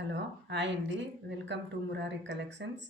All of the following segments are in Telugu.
హలో హాయ్ అండి, వెల్కమ్ టు మురారి కలెక్షన్స్.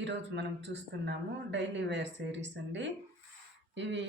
ఈరోజు మనం చూస్తున్నాము డైలీ వేర్ శారీస్ అండి. ఇవి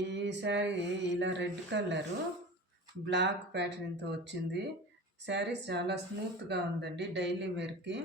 ఈ శారీ ఇలా రెడ్ కలరు బ్లాక్ ప్యాటర్న్తో వచ్చింది. శారీస్ చాలా స్మూత్గా ఉందండి డైలీ వేర్కి.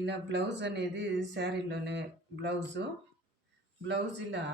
ఇలా బ్లౌజ్ అనేది శారీలోనే బ్లౌజ్ ఇలా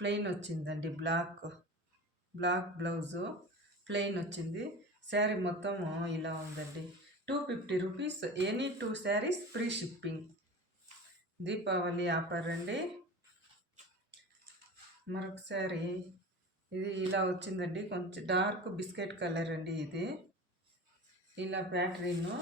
ప్లెయిన్ వచ్చిందండి. బ్లాక్ బ్లౌజు ప్లెయిన్ వచ్చింది. శారీ మొత్తం ఇలా ఉందండి. 250 rupees, any 2 saris free shipping. Deepavali offer అండి. మరొక శారీ ఇది ఇలా వచ్చిందండి. కొంచెం డార్క్ బిస్కెట్ కలర్ అండి. ఇది ఇలా ప్యాటర్న్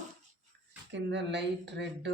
కింద లైట్ రెడ్,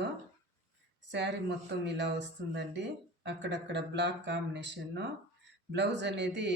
శారీ మొత్తం ఇలా వస్తుందండి. అక్కడక్కడ బ్లాక్ కాంబినేషన్. బ్లౌజ్ అనేది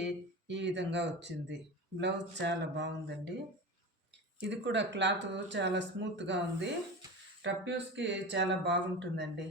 ఈ విధంగా వచ్చింది. బ్లౌజ్ చాలా బాగుందండి. ఇది కూడా క్లాత్ చాలా స్మూత్గా ఉంది. రఫ్యూస్కి చాలా బాగుంటుందండి.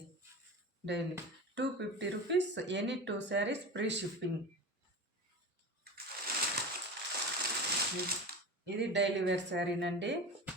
Daily 250 rupees, any 2 saris free shipping. ఇది డైలీ వేర్ శారీనండి.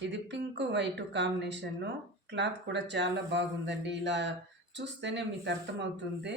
ఇది పింక్ వైట్ కాంబినేషను. క్లాత్ కూడా చాలా బాగుందండి. ఇలా చూస్తేనే మీకు అర్థమవుతుంది.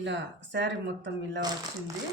ఇలా శారీ మొత్తం ఇలా వచ్చింది.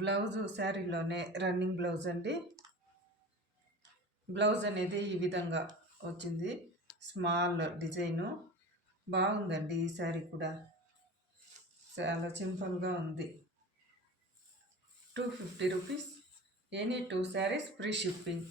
బ్లౌజు శారీలోనే రన్నింగ్ బ్లౌజ్ అండి. బ్లౌజ్ అనేది ఈ విధంగా వచ్చింది. స్మాల్ డిజైను బాగుందండి. ఈ శారీ కూడా చాలా సింపుల్గా ఉంది. 250 rupees, any 2 saris free shipping.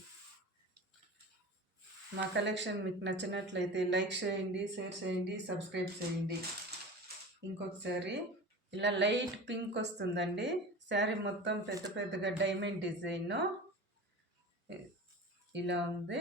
మా కలెక్షన్ మీకు నచ్చినట్లయితే లైక్ చేయండి, షేర్ చేయండి, సబ్స్క్రైబ్ చేయండి. ఇంకొకసారి ఇలా లైట్ పింక్ వస్తుందండి. శారీ మొత్తం పెద్ద పెద్దగా డైమండ్ డిజైన్ ఇలా ఉంది.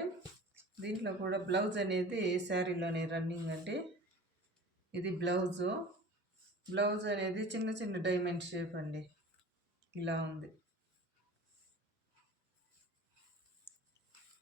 దీంట్లో కూడా బ్లౌజ్ అనేది శారీలోనే రన్నింగ్ అండి. ఇది బ్లౌజ్ అనేది చిన్న చిన్న డైమండ్ షేప్ అండి. ఇలా ఉంది.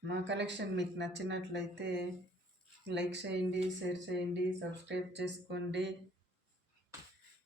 మా కలెక్షన్ మీకు నచ్చినట్లయితే లైక్ చేయండి, షేర్ చేయండి, సబ్స్క్రైబ్ చేసుకోండి.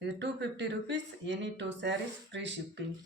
ఇది 250 rupees, any 2 saris free shipping.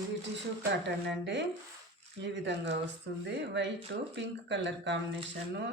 ఇది టిష్యూ కాటన్ అండి. ఈ విధంగా వస్తుంది. వైట్ పింక్ కలర్ కాంబినేషను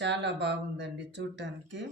చాలా బాగుందండి. చూడటానికి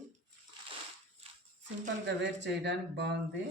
సింపుల్గా వేర్ చేయడానికి బాగుంది.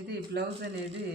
ఇది బ్లౌజ్ అనేది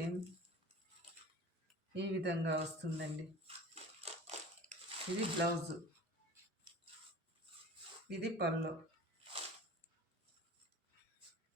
ఈ విధంగా వస్తుందండి. ఇది బ్లౌజు, ఇది పళ్ళు.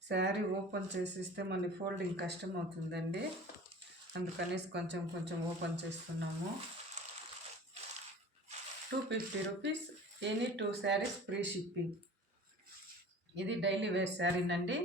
శారీ ఓపెన్ చేసిస్తే మళ్ళీ ఫోల్డింగ్ కష్టం అవుతుందండి. అందుకనేసి కొంచెం ఓపెన్ చేస్తున్నాము. 250 rupees, any 2 saris free shipping. ఇది డైలీ వేర్ శారీనండి.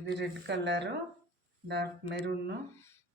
ఇది రెడ్ కలరు, డార్క్ మెరూన్.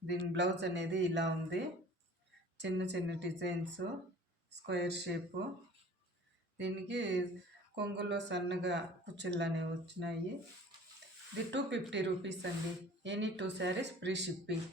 దీని బ్లౌజ్ అనేది ఇలా ఉంది. చిన్న చిన్న డిజైన్స్, స్క్వేర్ షేపు. దీనికి కొంగులో సన్నగా కుచ్చుళ్ళు అనేవి వచ్చినాయి. ఇది 250 రూపీస్ అండి. Any 2 saris free shipping.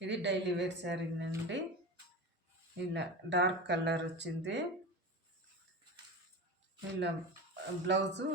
ఇది డైలీ వేర్ శారీనండి. ఇలా డార్క్ కలర్ వచ్చింది. ఇలా బ్లౌజు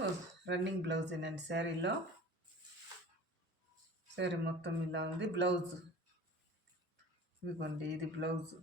రన్నింగ్ బ్లౌజేనండి. శారీలో శారీ మొత్తం ఇలా ఉంది. బ్లౌజ్ ఇదిగోండి, ఇది బ్లౌజ్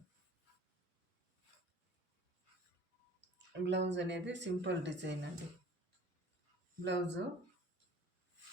అనేది సింపుల్ డిజైన్ అండి. బ్లౌజు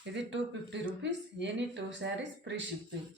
ఇది 250 rupees, any 2 saris free shipping.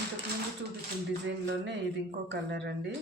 ఇంతకుముందు చూపించిన డిజైన్లోనే ఇది ఇంకో కలర్ అండి.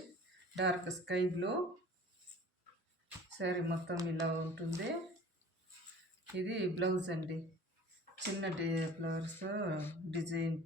Dark sky blue. శారీ మొత్తం ఇలా ఉంటుంది. ఇది బ్లౌజ్ అండి. చిన్న ఫ్లవర్స్ డిజైన్.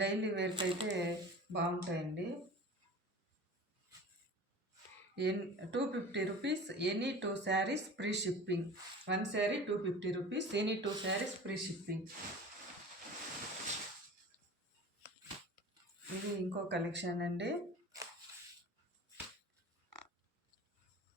డైలీ వేర్కి అయితే బాగుంటాయండి. 250 rupees, any 2 saris free shipping. 1 sari 250 rupees, any 2 saris free shipping. ఇది ఇంకో కలెక్షన్ అండి.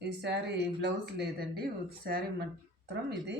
ఈ శారీ బ్లౌజ్ లేదండి, శారీ మాత్రం ఇది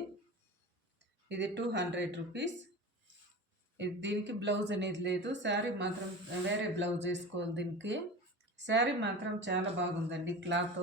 200 రూపీస్. దీనికి బ్లౌజ్ అనేది లేదు. శారీ మాత్రం వేరే బ్లౌజ్ వేసుకోవాలి దీనికి. శారీ మాత్రం చాలా బాగుందండి. క్లాత్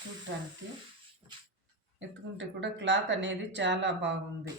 చూడటానికి ఎత్తుకుంటే కూడా క్లాత్ అనేది చాలా బాగుంది.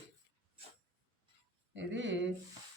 ఇది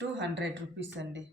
200 రూపీస్ అండి,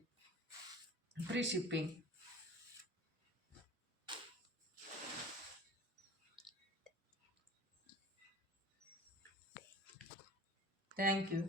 ఫ్రీ షిప్పింగ్. Thank you.